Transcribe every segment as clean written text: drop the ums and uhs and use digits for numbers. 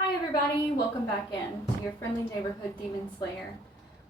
Hi everybody, welcome back in to your friendly neighborhood demon slayer.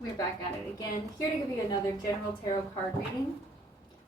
We're back at it again, here to give you another general tarot card reading.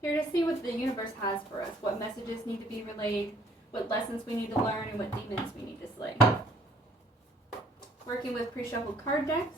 Here to see what the universe has for us, what messages need to be relayed, what lessons we need to learn, and what demons we need to slay. Working with pre-shuffled card decks,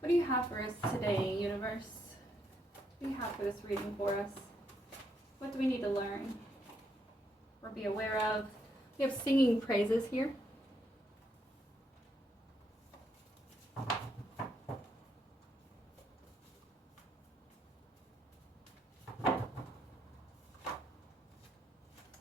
what do you have for us today, universe? What do you have for this reading for us? What do we need to learn or be aware of? We have singing praises here.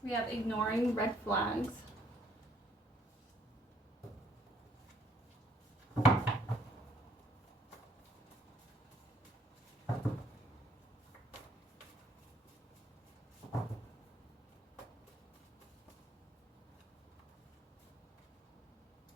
We have ignoring red flags.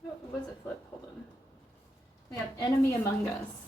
Oh, it was a flip, hold on. We have enemy among us.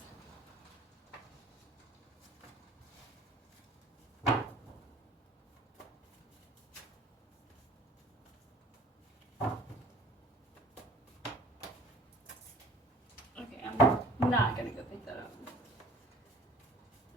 Okay, I'm not gonna go pick that up.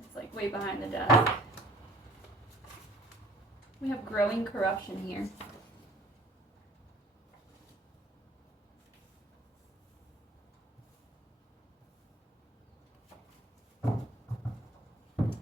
It's like way behind the desk. We have growing corruption here.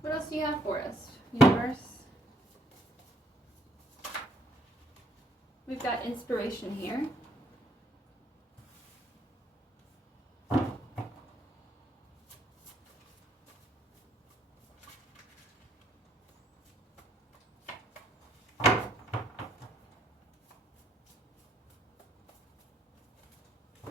What else do you have for us, universe? We've got inspiration here.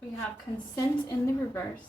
We have consent in the reverse.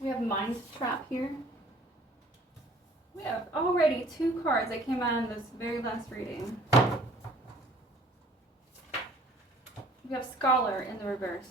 We have mind trap here. We have already 2 cards that came out in this very last reading. We have scholar in the reverse.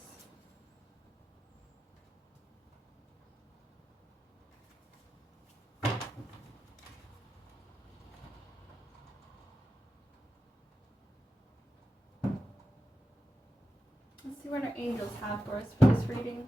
Let's see what our angels have for us for this reading.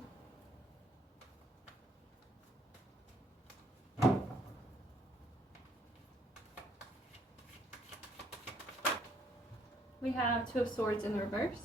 We have 2 of swords in the reverse.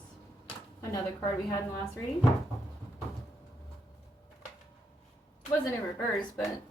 Another card we had in the last reading. It wasn't in reverse, but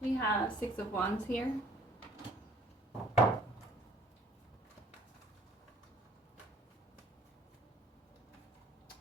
we have 6 of wands here.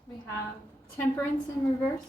We have temperance in reverse.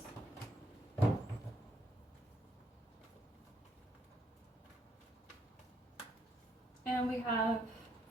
And we have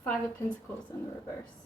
5 of pentacles in the reverse.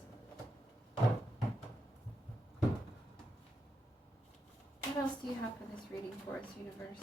What else do you have for this reading for us, universe?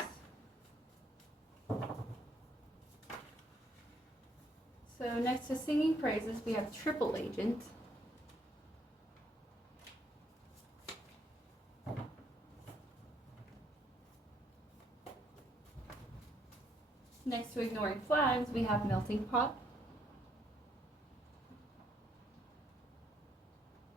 So next to singing praises, we have triple agent. Next to ignoring flags, we have melting pot.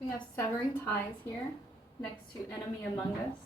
We have severing ties here, next to enemy among us.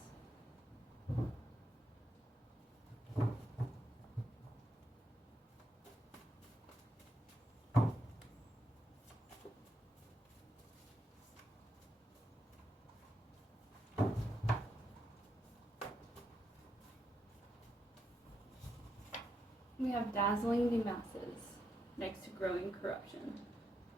We have dazzling the masses, next to growing corruption.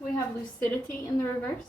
We have lucidity in the reverse.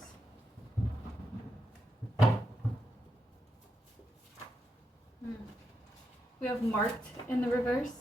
We have marked in the reverse.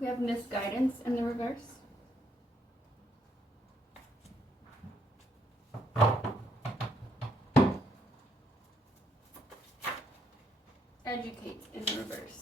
We have misguidance in the reverse. Educate in the reverse.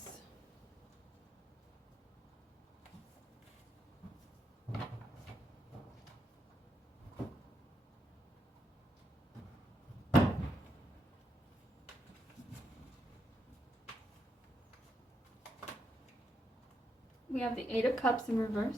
We have the Eight of Cups in reverse.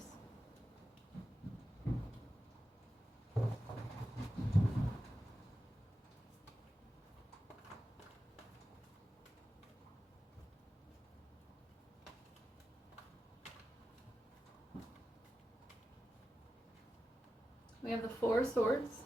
We have the Four of Swords.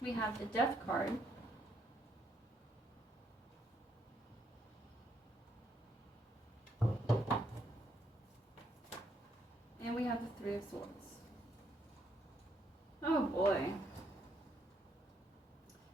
We have the Death card. And we have the Three of Swords. Oh boy.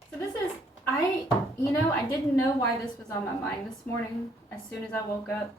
So this is, I didn't know why this was on my mind this morning as soon as I woke up.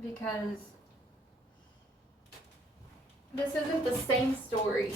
Because this isn't the same story.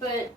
But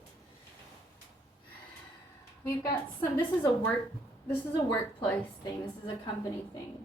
we've got some, this is a workplace thing. This is a company thing.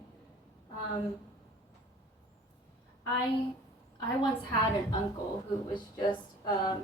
I once had an uncle who was just a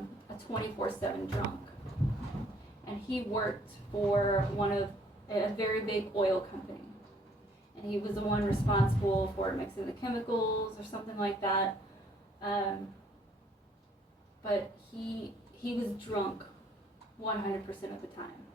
24/7 drunk, and he worked for a very big oil company, and he was the one responsible for mixing the chemicals or something like that. But he was drunk 100% of the time,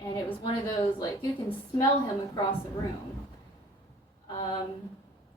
and it was one of those, like, you can smell him across the room.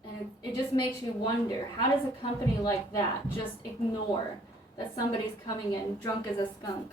And it just makes you wonder, how does a company like that just ignore that somebody's coming in drunk as a skunk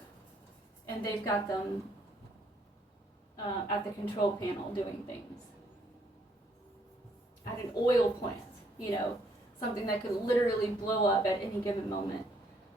and they've got them at the control panel doing things? At an oil plant, something that could literally blow up at any given moment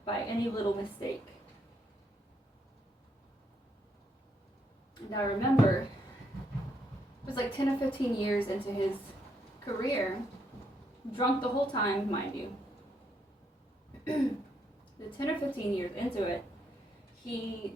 by any little mistake. And I remember, it was like 10 or 15 years into his career, drunk the whole time, mind you. The 10 or 15 years into it, they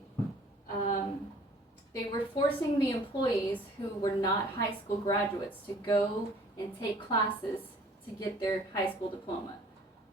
were forcing the employees who were not high school graduates to go and take classes to get their high school diploma,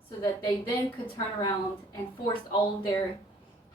so that they then could turn around and force all of their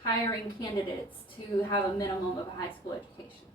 hiring candidates to have a minimum of a high school education.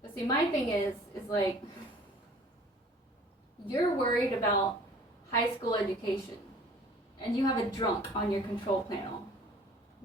But see, my thing is like, you're worried about high school education, and you have a drunk on your control panel.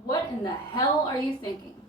What in the hell are you thinking?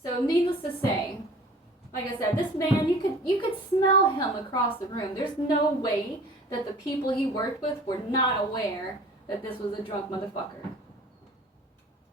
So needless to say, like I said, this man, you could smell him across the room. There's no way that the people he worked with were not aware that this was a drunk motherfucker.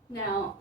Now,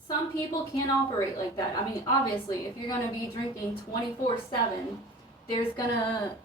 some people can't operate like that. I mean, obviously, if you're going to be drinking 24/7, there's going to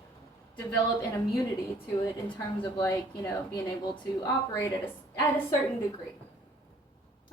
develop an immunity to it in terms of, like, being able to operate at a certain degree.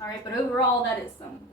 All right, but overall, that is some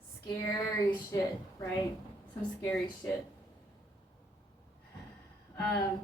scary shit, right? Some scary shit. My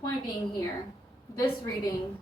point being here, this reading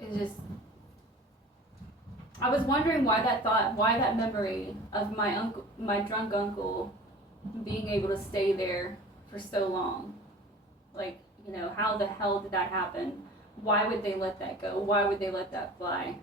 is just, I was wondering why that memory of my drunk uncle being able to stay there for so long. Like, how the hell did that happen? Why would they let that go? Why would they let that fly?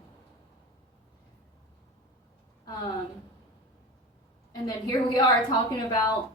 And then here we are talking about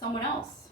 someone else.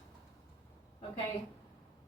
okay?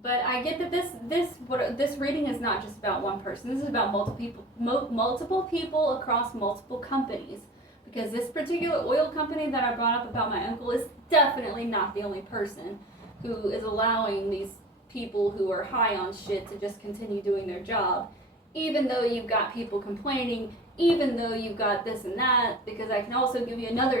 But I get that this reading is not just about one person. This is about multiple people across multiple companies. Because this particular oil company that I brought up about my uncle is definitely not the only person who is allowing these people who are high on shit to just continue doing their job. Even though you've got people complaining, even though you've got this and that, because I can also give you another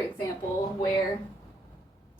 example where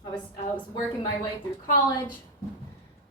I was working my way through college.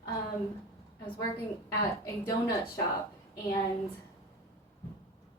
I was working at a donut shop, and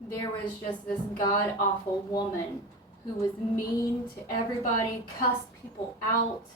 there was just this god-awful woman who was mean to everybody, cussed people out,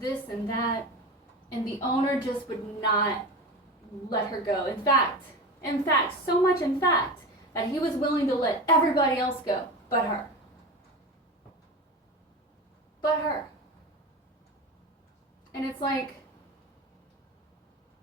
this and that, and the owner just would not let her go. In fact, so much in fact, that he was willing to let everybody else go, but her. But her. And it's like,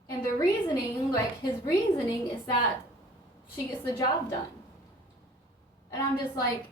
and the reasoning, like his reasoning is that she gets the job done. And I'm just like,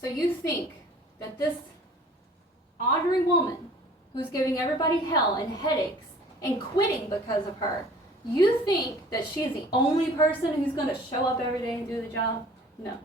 so you think that this ornery woman who's giving everybody hell and headaches and quitting because of her, you think that she's the only person who's going to show up every day and do the job? No.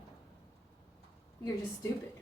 You're just stupid.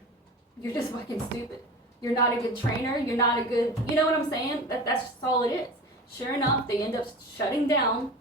You're just fucking stupid. You're not a good trainer. You're not a good, you know what I'm saying? That's just all it is. Sure enough, they end up shutting down.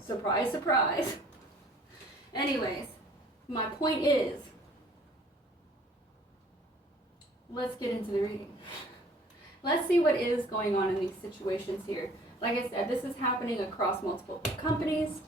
Surprise, surprise. Anyways, my point is, let's get into the reading. Let's see what is going on in these situations here. Like I said, this is happening across multiple companies.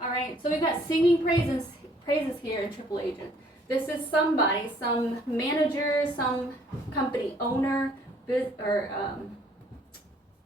All right, so we've got singing praises here in Triple Agent. This is somebody, some manager, some company owner, what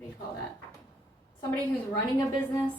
do you call that? Somebody who's running a business.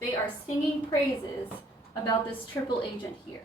They are singing praises about this triple agent here.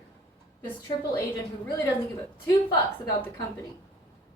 This triple agent who really doesn't give a two fucks about the company,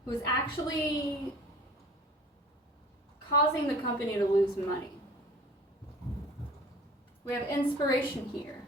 who is actually causing the company to lose money. We have inspiration here.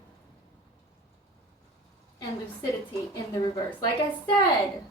And lucidity in the reverse. Like I said,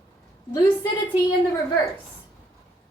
lucidity in the reverse.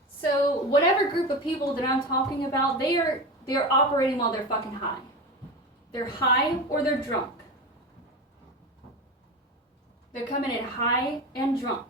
So whatever group of people that I'm talking about, they are operating while they're fucking high. They're high or they're drunk. They're coming in high and drunk.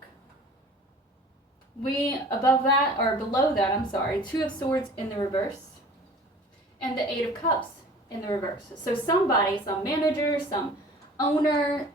Below that, Two of Swords in the reverse, and the Eight of Cups in the reverse. So somebody, some manager, some owner,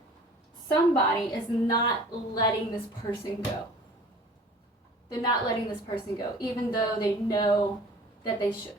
somebody is not letting this person go. They're not letting this person go, even though they know that they should.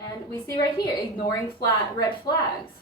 And we see right here, ignoring red flags,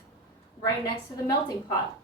right next to the melting pot.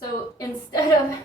So instead of,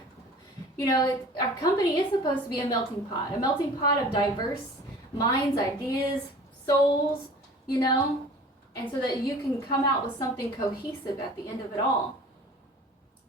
our company is supposed to be a melting pot of diverse minds, ideas, souls, and so that you can come out with something cohesive at the end of it all.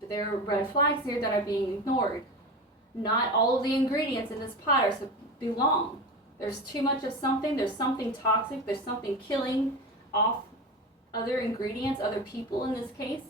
But there are red flags here that are being ignored. Not all of the ingredients in this pot belong. There's too much of something, there's something toxic, there's something killing off other ingredients, other people in this case.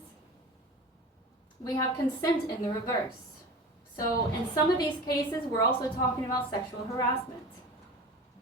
We have consent in the reverse. So in some of these cases, we're also talking about sexual harassment.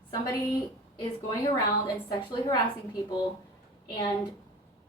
Somebody is going around and sexually harassing people, and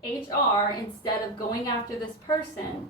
HR, instead of going after this person,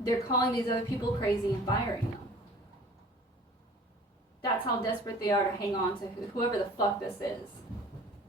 they're calling these other people crazy and firing them. That's how desperate they are to hang on to whoever the fuck this is.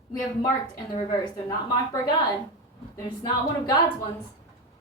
We have marked in the reverse. They're not marked by God. There's not one of God's ones.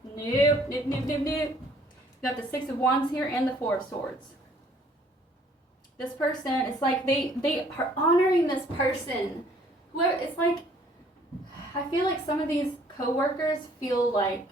Nope. We got the Six of Wands here and the Four of Swords. This person, it's like they are honoring this person. It's like, I feel like some of these co-workers feel like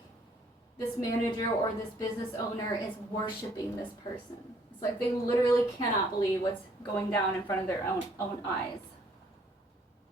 this manager or this business owner is worshiping this person. It's like they literally cannot believe what's going down in front of their own eyes.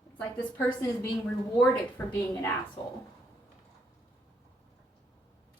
It's like this person is being rewarded for being an asshole.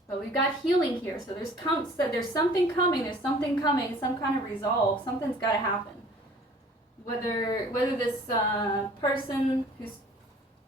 But we've got healing here, so there's something coming, some kind of resolve, something's got to happen. Whether this person who's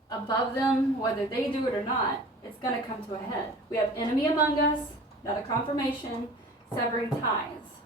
above them, whether they do it or not, it's going to come to a head. We have enemy among us, another confirmation, severing ties.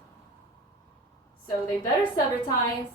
So they better sever ties,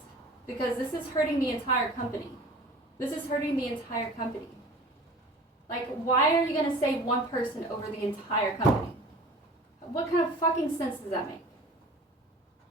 because this is hurting the entire company. This is hurting the entire company. Like, why are you going to save one person over the entire company? What kind of fucking sense does that make?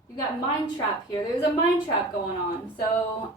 You got mind trap here. There's a mind trap going on. So,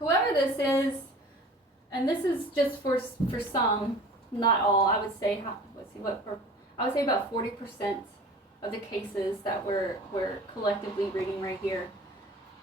whoever this is, and this is just for some, not all. I would say, I would say about 40% of the cases that we're collectively reading right here.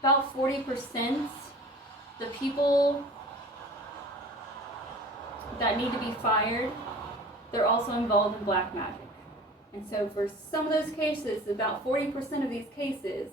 About 40%, the people that need to be fired, they're also involved in black magic. And so for some of those cases, about 40% of these cases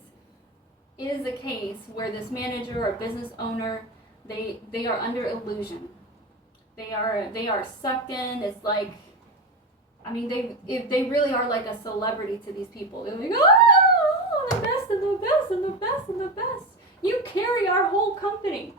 is a case where this manager or business owner, they are under illusion. They are sucked in. It's like, I mean, they really are like a celebrity to these people. They're like, oh, the best and the best and the best and the best. You carry our whole company.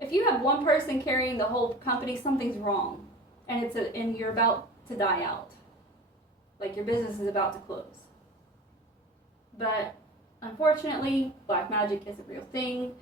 If you have one person carrying the whole company, something's wrong, and you're about to die out. Like your business is about to close. But unfortunately, black magic is a real thing.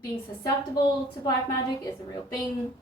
Being susceptible to black magic is a real thing.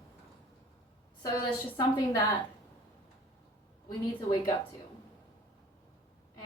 So that's just something that we need to wake up to.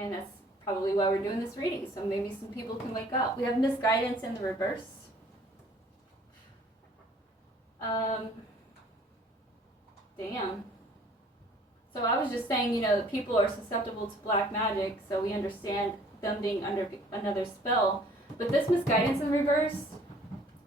And that's probably why we're doing this reading. So maybe some people can wake up. We have misguidance in the reverse. Damn. So I was just saying, that people are susceptible to black magic, so we understand them being under another spell. But this misguidance in reverse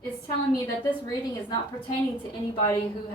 is telling me that this reading is not pertaining to anybody who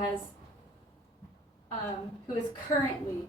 is currently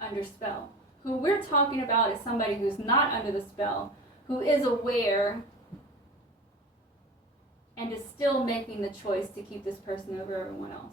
under spell. Who we're talking about is somebody who's not under the spell, who is aware and is still making the choice to keep this person over everyone else.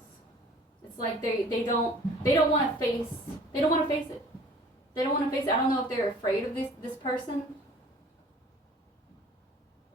It's like they don't want to face it. They don't want to face it. I don't know if they're afraid of this person,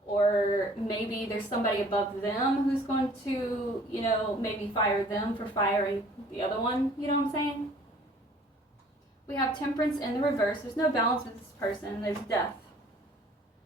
or maybe there's somebody above them who's going to, maybe fire them for firing the other one. You know what I'm saying? We have temperance in the reverse. There's no balance with this person. There's death.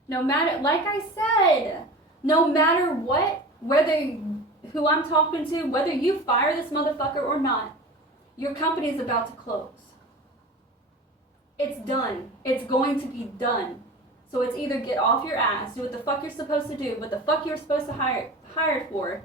No matter, like I said, no matter what, who I'm talking to, whether you fire this motherfucker or not, your company is about to close. It's done. It's going to be done. So it's either get off your ass, do what the fuck you're supposed to do, what the fuck you're supposed to hired for,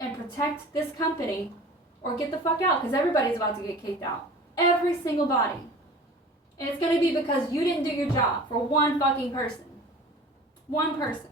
and protect this company, or get the fuck out, because everybody's about to get kicked out. Every single body. And it's going to be because you didn't do your job for one fucking person. One person.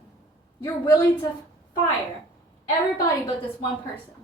You're willing to fire everybody but this one person.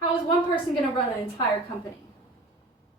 How is one person going to run an entire company?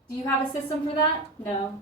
Do you have a system for that? No.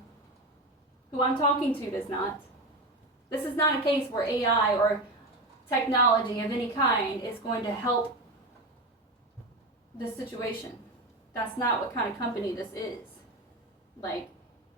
Who I'm talking to does not. This is not a case where AI or technology of any kind is going to help this situation. That's not what kind of company this is. Like,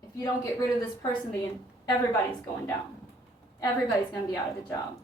if you don't get rid of this person, then everybody's going down. Everybody's going to be out of the job.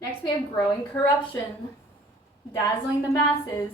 Next, we have growing corruption, dazzling the masses.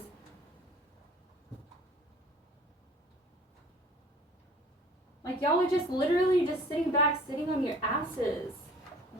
Like, y'all are just literally just sitting back, sitting on your asses,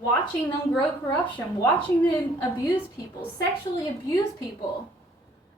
watching them grow corruption, watching them abuse people, sexually abuse people.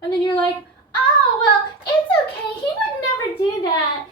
And then you're like, oh, well, it's okay. He would never do that.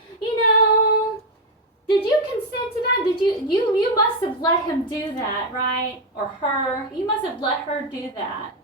Did you consent to that? You must have let him do that, right? Or her. You must have let her do that.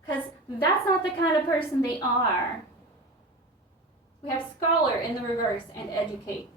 Because that's not the kind of person they are. We have scholar in the reverse and educate.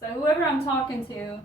So whoever I'm talking to,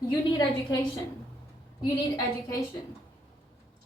you need education. You need education.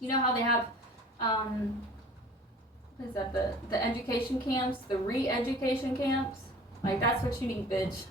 You know how they have, what is that, the education camps, the re-education camps? Like, that's what you need, bitch.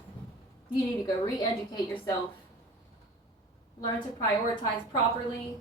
You need to go re-educate yourself. Learn to prioritize properly.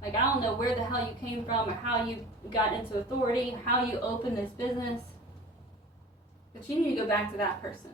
Like, I don't know where the hell you came from or how you got into authority, how you opened this business. But you need to go back to that person.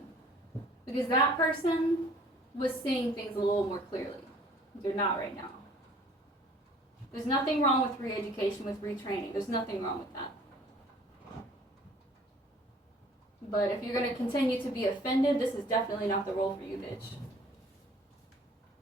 Because that person was seeing things a little more clearly. You're not right now. There's nothing wrong with re-education, with retraining. There's nothing wrong with that. But if you're going to continue to be offended, this is definitely not the role for you, bitch.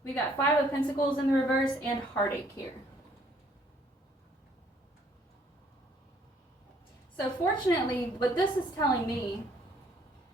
We got 5 of Pentacles in the reverse and heartache here. So fortunately, what this is telling me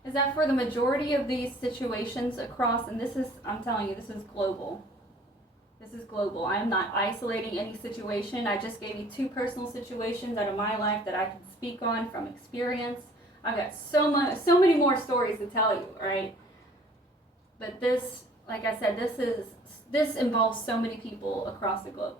is that for the majority of these situations across, and this is, I'm telling you, this is global. This is global. I am not isolating any situation. I just gave you 2 personal situations out of my life that I can speak on from experience. I've got so many more stories to tell you, right? But this, like I said, this involves so many people across the globe.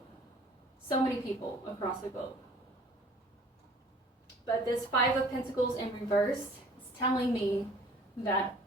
So many people across the globe. But this 5 of Pentacles in reverse is telling me that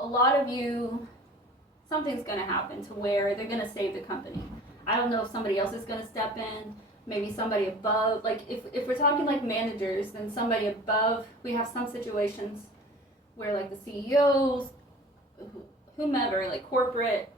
a lot of you, something's going to happen to where they're going to save the company. I don't know if somebody else is going to step in, maybe somebody above. Like if we're talking like managers, then somebody above. We have some situations where like the CEOs, whomever, like corporate,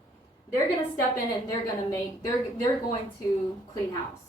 they're going to step in and they're going to clean house.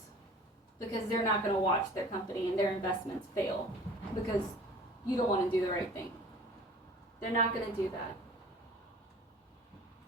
Because they're not going to watch their company and their investments fail because you don't want to do the right thing. They're not going to do that.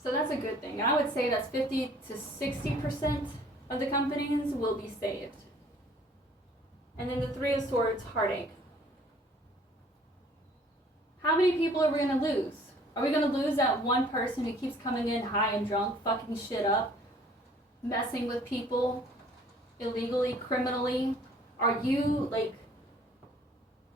So that's a good thing. I would say that's 50 to 60% of the companies will be saved. And then the 3 of Swords, heartache. How many people are we going to lose? Are we going to lose that one person who keeps coming in high and drunk, fucking shit up, messing with people? Illegally, criminally? Are you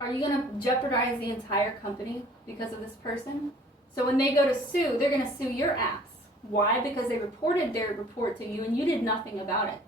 gonna jeopardize the entire company because of this person? So when they go to sue, they're gonna sue your ass. Why? Because they reported their report to you and you did nothing about it.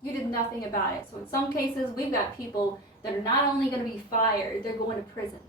You did nothing about it. So in some cases, we've got people that are not only gonna be fired, they're going to prison.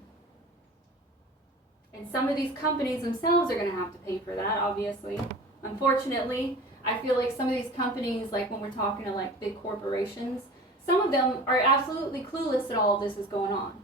And some of these companies themselves are gonna have to pay for that, obviously. Unfortunately, I feel like some of these companies, like when we're talking to like big corporations, some of them are absolutely clueless that all of this is going on.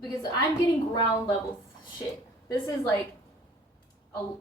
Because I'm getting ground level shit. This is like a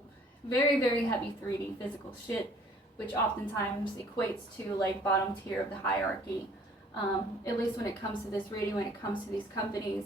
very, very heavy 3D physical shit, which oftentimes equates to like bottom tier of the hierarchy. At least when it comes to this reading, when it comes to these companies.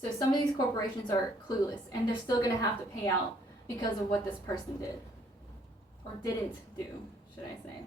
So some of these corporations are clueless and they're still going to have to pay out because of what this person did. Or didn't do, should I say.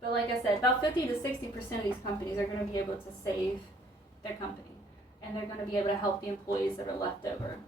But like I said, about 50 to 60% of these companies are going to be able to save their company. And they're going to be able to help the employees that are left over.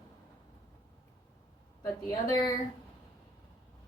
But the other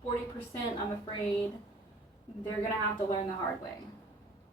40%, I'm afraid, they're going to have to learn the hard way.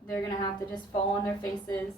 They're going to have to just fall on their faces,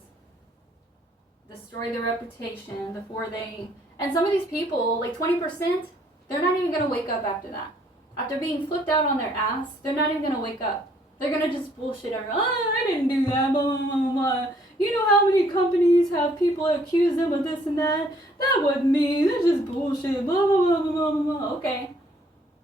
destroy their reputation before they... And some of these people, like 20%, they're not even going to wake up after that. After being flipped out on their ass, they're not even going to wake up. They're going to just bullshit everyone. Oh, I didn't do that, blah, blah, blah, blah. You know how many companies have people accuse them of this and that? That wasn't me. That's just bullshit, blah, blah, blah, blah, blah, blah. Okay.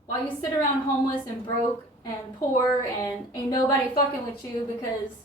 While you sit around homeless and broke and poor and ain't nobody fucking with you because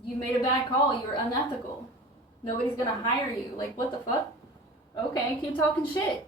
you made a bad call, you were unethical. Nobody's going to hire you. Like, what the fuck? Okay, keep talking shit.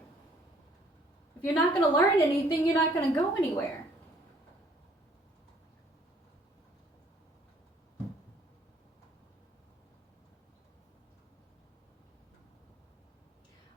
If you're not going to learn anything, you're not going to go anywhere.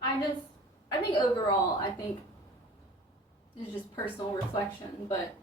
I think overall, this is just personal reflection, but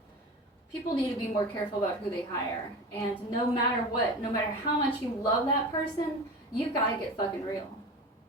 people need to be more careful about who they hire. And no matter what, no matter how much you love that person, you've got to get fucking real.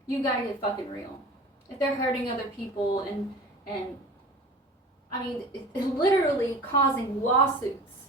You gotta get fucking real. If they're hurting other people and I mean, literally causing lawsuits,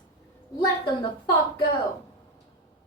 let them the fuck go.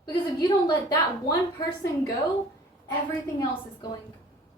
Because if you don't let that one person go, everything else is going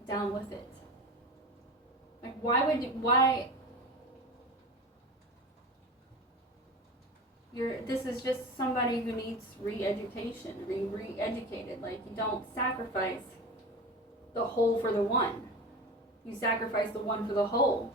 down with it. Like, this is just somebody who needs re-education, re-educated. Like, you don't sacrifice the whole for the one. You sacrifice the one for the whole.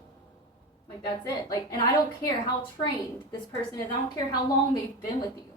Like, that's it. Like, and I don't care how trained this person is. I don't care how long they've been with you.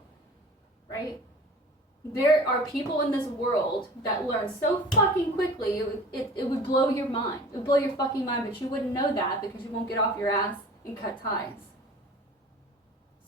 Right? There are people in this world that learn so fucking quickly, it would blow your mind. It would blow your fucking mind, but you wouldn't know that because you won't get off your ass and cut ties.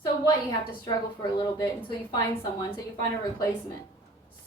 So what? You have to struggle for a little bit until you find someone, until you find a replacement.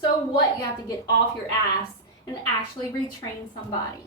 So what? You have to get off your ass and actually retrain somebody.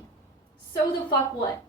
So the fuck what?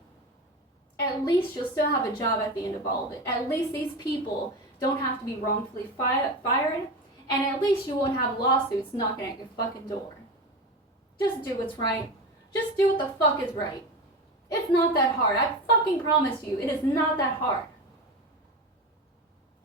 At least you'll still have a job at the end of all of it. At least these people don't have to be wrongfully fired, and at least you won't have lawsuits knocking at your fucking door. Just do what's right. Just do what the fuck is right. It's not that hard. I fucking promise you, it is not that hard.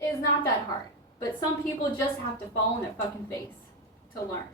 It is not that hard. But some people just have to fall on their fucking face to learn.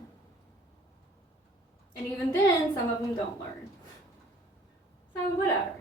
And even then, some of them don't learn. So whatever.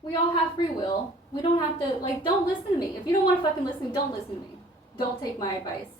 We all have free will. We don't have to, don't listen to me. If you don't want to fucking listen to me, don't listen to me. Don't take my advice.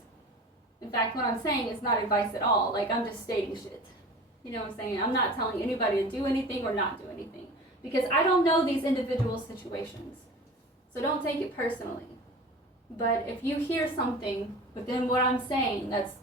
In fact, what I'm saying is not advice at all. I'm just stating shit. You know what I'm saying? I'm not telling anybody to do anything or not do anything. Because I don't know these individual situations. So don't take it personally. But if you hear something within what I'm saying that's,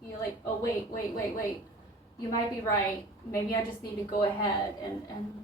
you're like, oh, wait. You might be right. Maybe I just need to go ahead and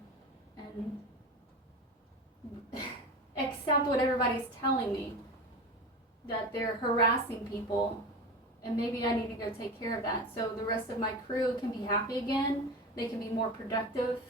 accept what everybody's telling me, that they're harassing people, and maybe I need to go take care of that so the rest of my crew can be happy again, they can be more productive,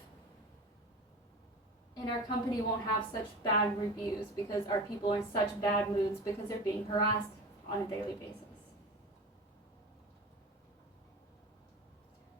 and our company won't have such bad reviews because our people are in such bad moods because they're being harassed on a daily basis.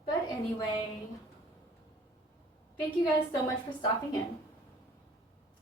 But anyway, thank you guys so much for stopping in.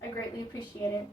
I greatly appreciate it.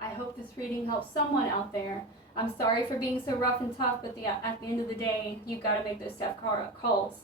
I hope this reading helps someone out there. I'm sorry for being so rough and tough, but at the end of the day, you've got to make those tough calls.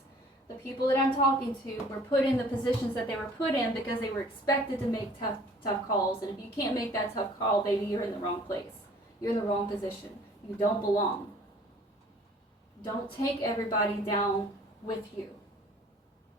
The people that I'm talking to were put in the positions that they were put in because they were expected to make tough calls. And if you can't make that tough call, baby, you're in the wrong place. You're in the wrong position. You don't belong. Don't take everybody down with you.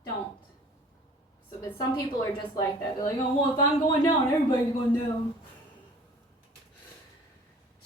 Don't. So, but some people are just like that. They're like, oh, well, if I'm going down, everybody's going down.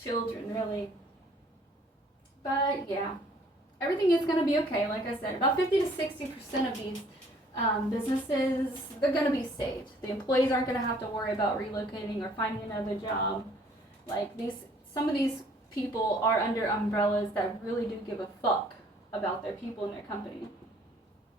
Children, really. But, yeah. Everything is going to be okay, like I said. About 50 to 60% of these businesses, they're going to be saved. The employees aren't going to have to worry about relocating or finding another job. Some of these people are under umbrellas that really do give a fuck about their people and their company.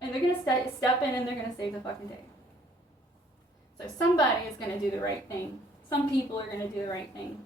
And they're going to step in and they're going to save the fucking day. So somebody is going to do the right thing. Some people are going to do the right thing.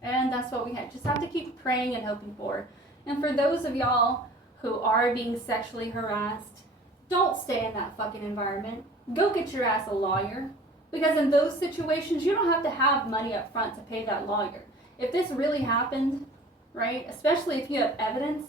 And that's what we just have to keep praying and hoping for. And for those of y'all who are being sexually harassed, don't stay in that fucking environment. Go get your ass a lawyer. Because in those situations, you don't have to have money up front to pay that lawyer. If this really happened, right, especially if you have evidence,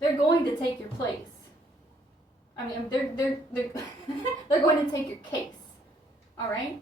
they're going to take your place. I mean, they're going to take your case, all right?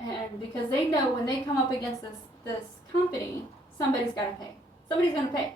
And because they know when they come up against this company, somebody's got to pay. Somebody's going to pay.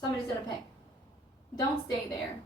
Somebody's going to pay. Don't stay there.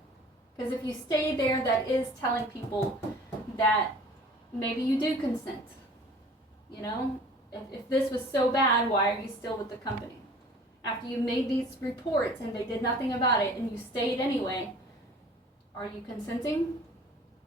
Because if you stay there, that is telling people that maybe you do consent. You know? If this was so bad, why are you still with the company? After you made these reports and they did nothing about it and you stayed anyway, are you consenting?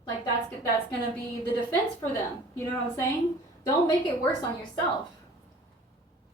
That's going to be the defense for them. You know what I'm saying? Don't make it worse on yourself.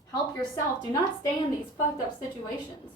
Help yourself. Do not stay in these fucked up situations.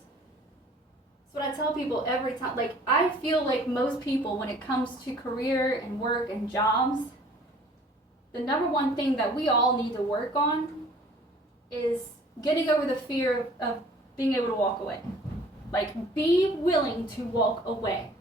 That's what I tell people every time. I feel like most people, when it comes to career and work and jobs, the number one thing that we all need to work on is getting over the fear of being able to walk away. Be willing to walk away.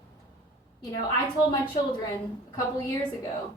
You know, I told my children a couple years ago,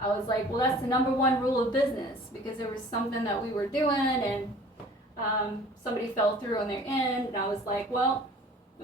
I was like, well, that's the number one rule of business, because there was something that we were doing and somebody fell through on their end, and I was like, well,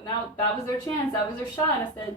now that was their chance, that was their shot. And I said,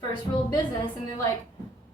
first rule of business, and they're like,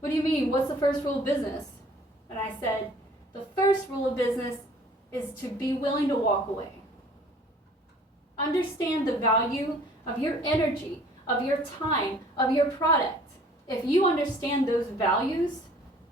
what do you mean, what's the first rule of business? And I said, the first rule of business is to be willing to walk away. Understand the value of your energy, of your time, of your product. If you understand those values,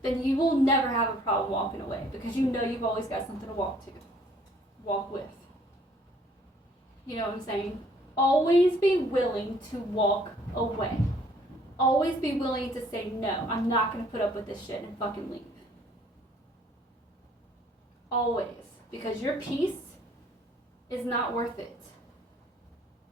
then you will never have a problem walking away, because you know you've always got something to walk with. You know what I'm saying? Always be willing to walk away. Always be willing to say, no, I'm not going to put up with this shit and fucking leave. Always. Because your peace is not worth it.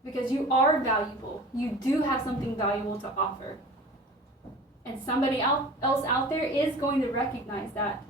Because you are valuable. You do have something valuable to offer. And somebody else out there is going to recognize that.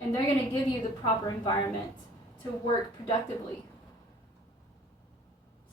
And they're going to give you the proper environment to work productively.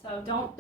So don't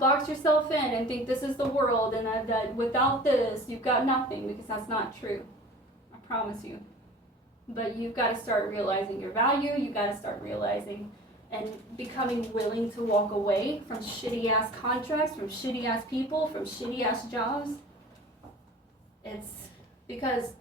box yourself in and think this is the world and that without this you've got nothing, because that's not true. I promise you. But you've got to start realizing your value. You've got to start realizing and becoming willing to walk away from shitty ass contracts, from shitty ass people, from shitty ass jobs. It's because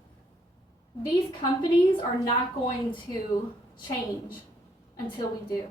these companies are not going to change until we do.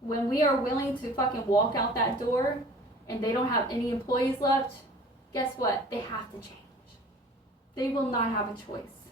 When we are willing to fucking walk out that door and they don't have any employees left, guess what? They have to change. They will not have a choice.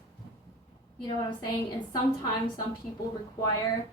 You know what I'm saying? And sometimes some people require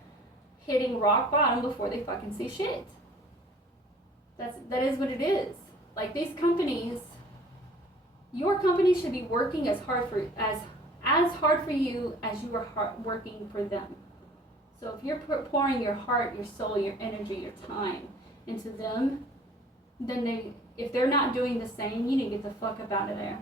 hitting rock bottom before they fucking see shit. That is what it is. Like these companies, your company should be working as hard for you as you are working for them. So if you're pouring your heart, your soul, your energy, your time into them, then if they're not doing the same, you need to get the fuck up out of there.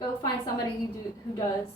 Go find somebody who does.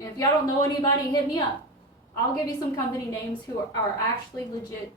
And if y'all don't know anybody, hit me up. I'll give you some company names who are actually legit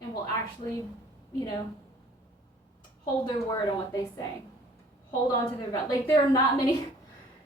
and will actually, hold their word on what they say. Hold on to their value. Like, there are not many.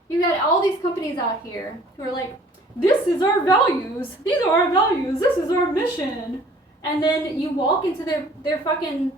You got all these companies out here who are like, this is our values. These are our values. This is our mission. And then you walk into their fucking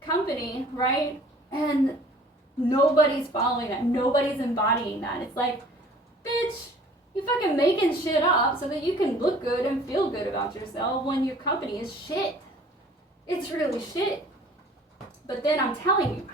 company, right? And nobody's following that. Nobody's embodying that. It's like, bitch, you fucking making shit up so that you can look good and feel good about yourself when your company is shit. It's really shit. But then I'm telling you,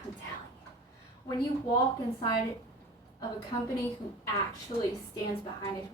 when you walk inside of a company who actually stands behind it,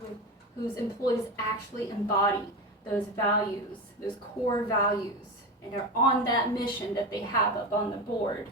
whose employees actually embody those values, those core values, and are on that mission that they have up on the board,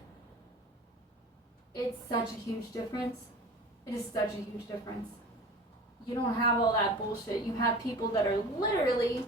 it's such a huge difference. It is such a huge difference. You don't have all that bullshit. You have people that are literally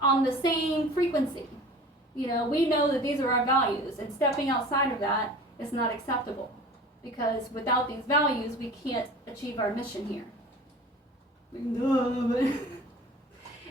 on the same frequency. We know that these are our values, and stepping outside of that is not acceptable. Because without these values, we can't achieve our mission here.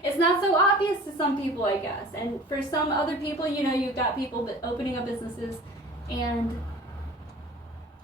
It's not so obvious to some people, I guess. And for some other people, you've got people opening up businesses and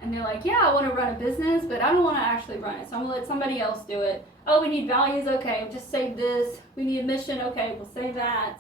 they're like, yeah, I want to run a business, but I don't want to actually run it. So I'm going to let somebody else do it. Oh, we need values? Okay, just say this. We need a mission? Okay, we'll say that.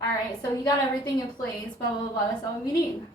All right, so you got everything in place, blah, blah, blah. That's all we need.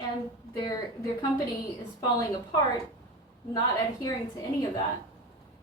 And their company is falling apart, not adhering to any of that.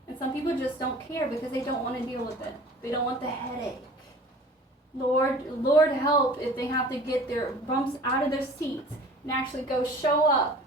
And some people just don't care because they don't want to deal with it. They don't want the headache. Lord help if they have to get their bumps out of their seats and actually go show up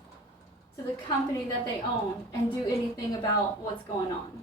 to the company that they own and do anything about what's going on.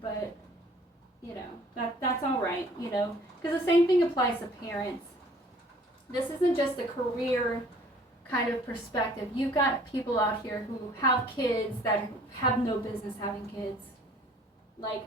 But, that's all right, because the same thing applies to parents. This isn't just a career kind of perspective. You've got people out here who have kids that have no business having kids. Like,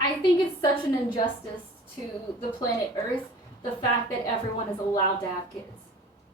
I think it's such an injustice to the planet Earth, the fact that everyone is allowed to have kids.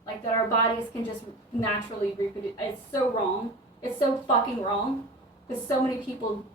Like, that our bodies can just naturally reproduce. It's so wrong. It's so fucking wrong. Because so many people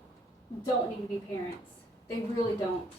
don't need to be parents. They really don't.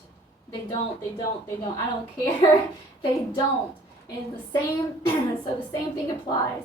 They don't. I don't care. They don't. And the same thing applies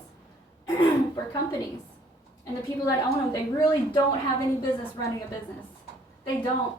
for companies. And the people that own them, they really don't have any business running a business. They don't.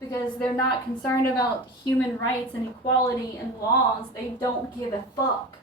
Because they're not concerned about human rights and equality and laws. They don't give a fuck.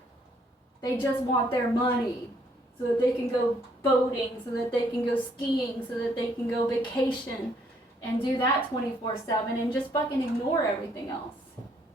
They just want their money so that they can go boating, so that they can go skiing, so that they can go vacation and do that 24/7 and just fucking ignore everything else.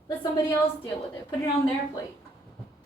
Let somebody else deal with it. Put it on their plate.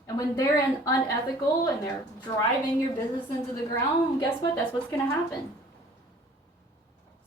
And when they're unethical and they're driving your business into the ground, guess what? That's what's going to happen.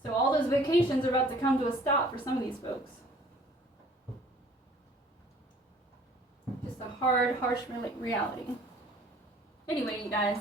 So all those vacations are about to come to a stop for some of these folks. Just a hard, harsh reality. Anyway, you guys,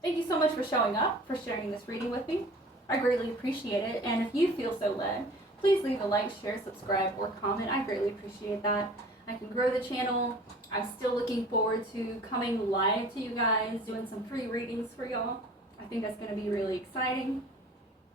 thank you so much for showing up, for sharing this reading with me. I greatly appreciate it. And if you feel so led please leave a like, share, subscribe, or comment. I greatly appreciate that. I can grow the channel. I'm still looking forward to coming live to you guys, doing some free readings for y'all. I think that's going to be really exciting.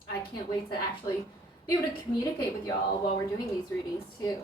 I can't wait to actually be able to communicate with y'all while we're doing these readings too,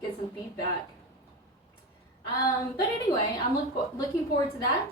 get some feedback. But anyway, I'm looking forward to that.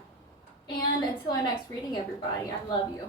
And until our next reading, everybody, I love you.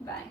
Bye.